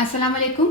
अस्सलाम वालेकुम।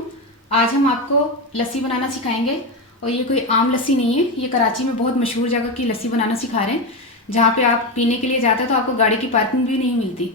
आज हम आपको लस्सी बनाना सिखाएंगे और ये कोई आम लस्सी नहीं है। ये कराची में बहुत मशहूर जगह की लस्सी बनाना सिखा रहे हैं, जहाँ पे आप पीने के लिए जाते हैं तो आपको गाड़ी की पार्किंग भी नहीं मिलती।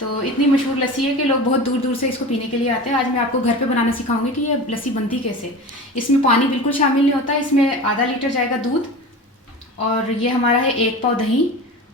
तो इतनी मशहूर लस्सी है कि लोग बहुत दूर दूर से इसको पीने के लिए आते हैं। आज मैं आपको घर पे बनाना सिखाऊंगी कि ये लस्सी बनती कैसे। इसमें पानी बिल्कुल शामिल नहीं होता। इसमें आधा लीटर जाएगा दूध और ये हमारा है 1 पाव दही,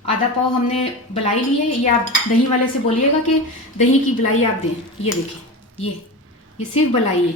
आधा पाव हमने मलाई ली है। ये आप दही वाले से बोलिएगा कि दही की मलाई आप दें। ये देखें, ये सिर्फ मलाई है,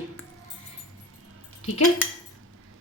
ठीक है।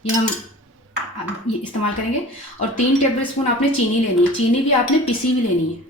ये हम ये इस्तेमाल करेंगे। और 3 टेबलस्पून आपने चीनी लेनी है। चीनी भी आपने पिसी हुई लेनी है,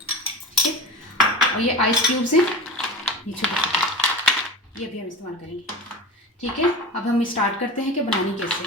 ठीक है। और ये आइस क्यूब्स हैं, ये छोटे छोटे, ये भी हम इस्तेमाल करेंगे, ठीक है। अब हम स्टार्ट करते हैं कि बनानी कैसे।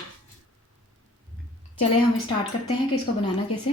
चले हम स्टार्ट करते हैं कि इसको बनाना कैसे।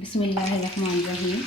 बिस्मिल्लाहिर्रहमानिर्रहीम।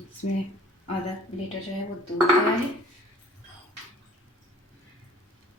इसमें आधा लीटर जो है वो दूध गया है।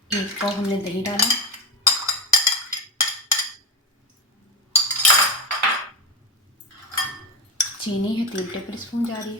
1 पाव हमने दही डाला, चीनी है 3 टेबलस्पून जा रही है,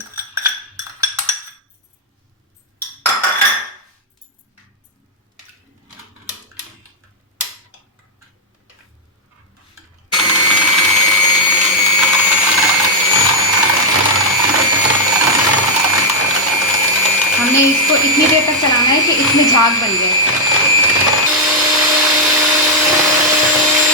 हमने इसको इतनी देर तक चलाना है कि इसमें झाग बन जाए।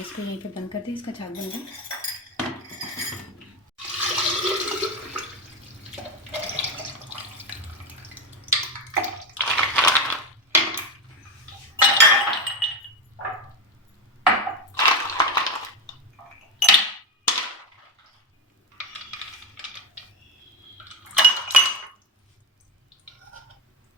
इसको यहीं पे बंद कर दी, इसका झाग बन गया।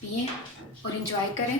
पिए और इंजॉय करें।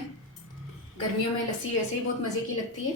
गर्मियों में लस्सी वैसे ही बहुत मज़े की लगती है,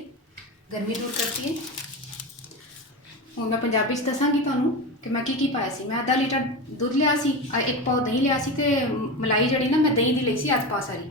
गर्मी दूर करती है। और मैं पंजाबी च दसांगी तुहानू कि मैं की पाया सी। मैं आधा लीटर दूध लिया सी, 1 पाव दही लिया सी, ते मलाई जड़ी ना मैं दही दी लई सी आध पा सारी,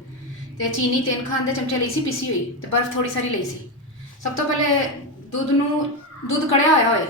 ते चीनी 3 खान दे चमचे लई सी पिसी हुई, ते बर्फ थोड़ी सारी लई सी। सब तो पहले दूध कड़िया होया होए,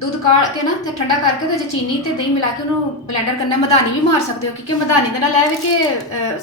दूध काड़ के ना ते ठंडा करके ते चीनी ते दही मिला के उन्होंने ब्लैंडर करना। मधानी भी मार सकते हो, क्योंकि मधानी दे नाल है कि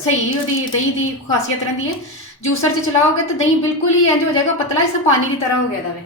सही ओदी दही दी खासियत रहिंदी है। जूसर च चलाओगे तो दही बिल्कुल ही इंज हो जाएगा पतला, इस पानी की तरह हो गया दा वे।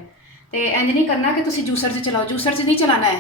तो इंज नहीं करना कि तुम जूसर से चलाओ, जूसर से नहीं चलाना है,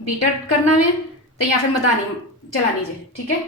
बीटर करना वे तो या फिर मधानी चलानी जे, ठीक है।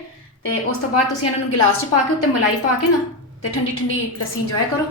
तो उस तो बाद तुम इन्होंने गिलास च पा के उत्ते मलाई पा के ना तो ठंडी ठंडी लस्सी इंजॉय करो।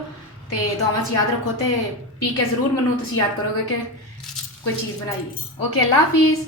तो दुआवां च याद रखो, तो पी के जरूर मैनू तुम याद करोगे कि कोई चीज़ बनाई। ओके, अल्लाह हाफिज़।